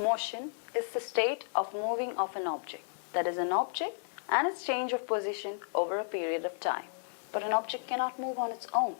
Motion is the state of moving of an object. That is an object and its change of position over a period of time. But an object cannot move on its own.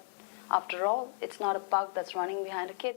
After all, it's not a pug that's running behind a kid.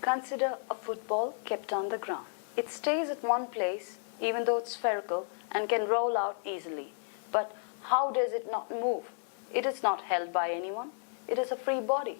Consider a football kept on the ground. It stays at one place even though it's spherical and can roll out easily. But how does it not move? It is not held by anyone. It is a free body.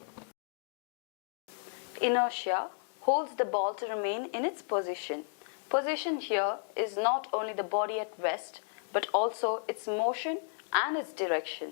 Inertia holds the ball to remain in its position. Position here is not only the body at rest, but also its motion and its direction.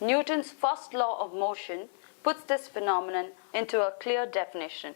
Newton's first law of motion puts this phenomenon into a clear definition.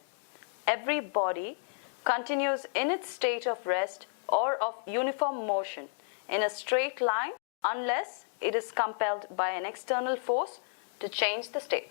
Every body continues in its state of rest or of uniform motion in a straight line unless it is compelled by an external force to change the state.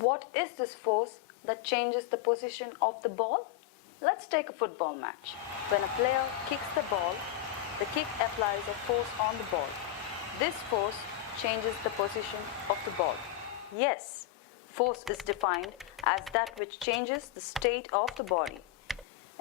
What is this force that changes the position of the ball? Let's take a football match. When a player kicks the ball, the kick applies a force on the ball. This force changes the position of the ball. Yes, force is defined as that which changes the state of the body.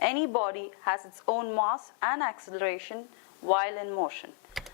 Any body has its own mass and acceleration while in motion,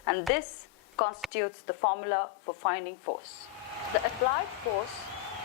and this constitutes the formula for finding force. The applied force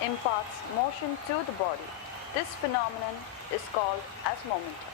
imparts motion to the body. This phenomenon is called as momentum.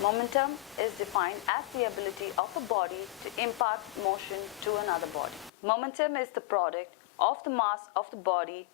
Momentum is defined as the ability of a body to impart motion to another body. Momentum is the product of the mass of the body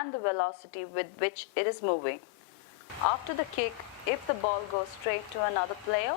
and the velocity with which it is moving. After the kick, if the ball goes straight to another player,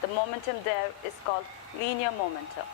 the momentum there is called linear momentum.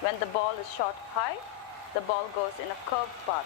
When the ball is shot high, the ball goes in a curved path,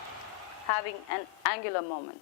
having an angular moment.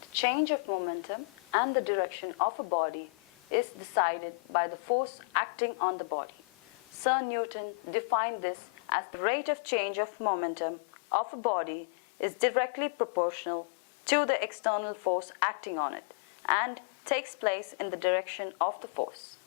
The change of momentum and the direction of a body is decided by the force acting on the body. Sir Newton defined this as the rate of change of momentum of a body is directly proportional to the external force acting on it and takes place in the direction of the force.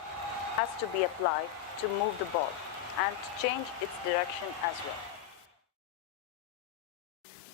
It has to be applied to move the ball and to change its direction as well.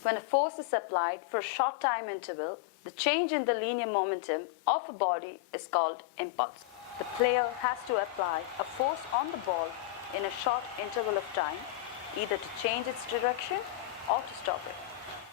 When a force is applied for a short time interval, the change in the linear momentum of a body is called impulse. The player has to apply a force on the ball in a short interval of time, either to change its direction or to stop it.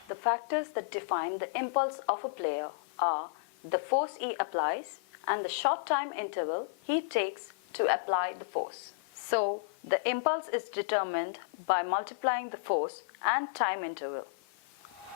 The factors that define the impulse of a player are the force he applies and the short time interval he takes to apply the force. So, the impulse is determined by multiplying the force and time interval.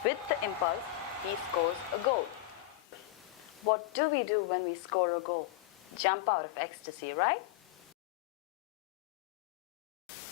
With the impulse, he scores a goal. What do we do when we score a goal? Jump out of ecstasy, right?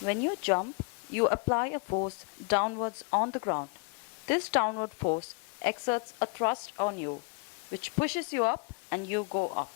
When you jump, you apply a force downwards on the ground. This downward force exerts a thrust on you, which pushes you up and you go up.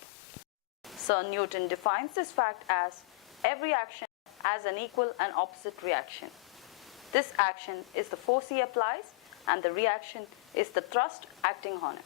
Sir Newton defines this fact as every action has an equal and opposite reaction. This action is the force he applies, and the reaction is the thrust acting on it.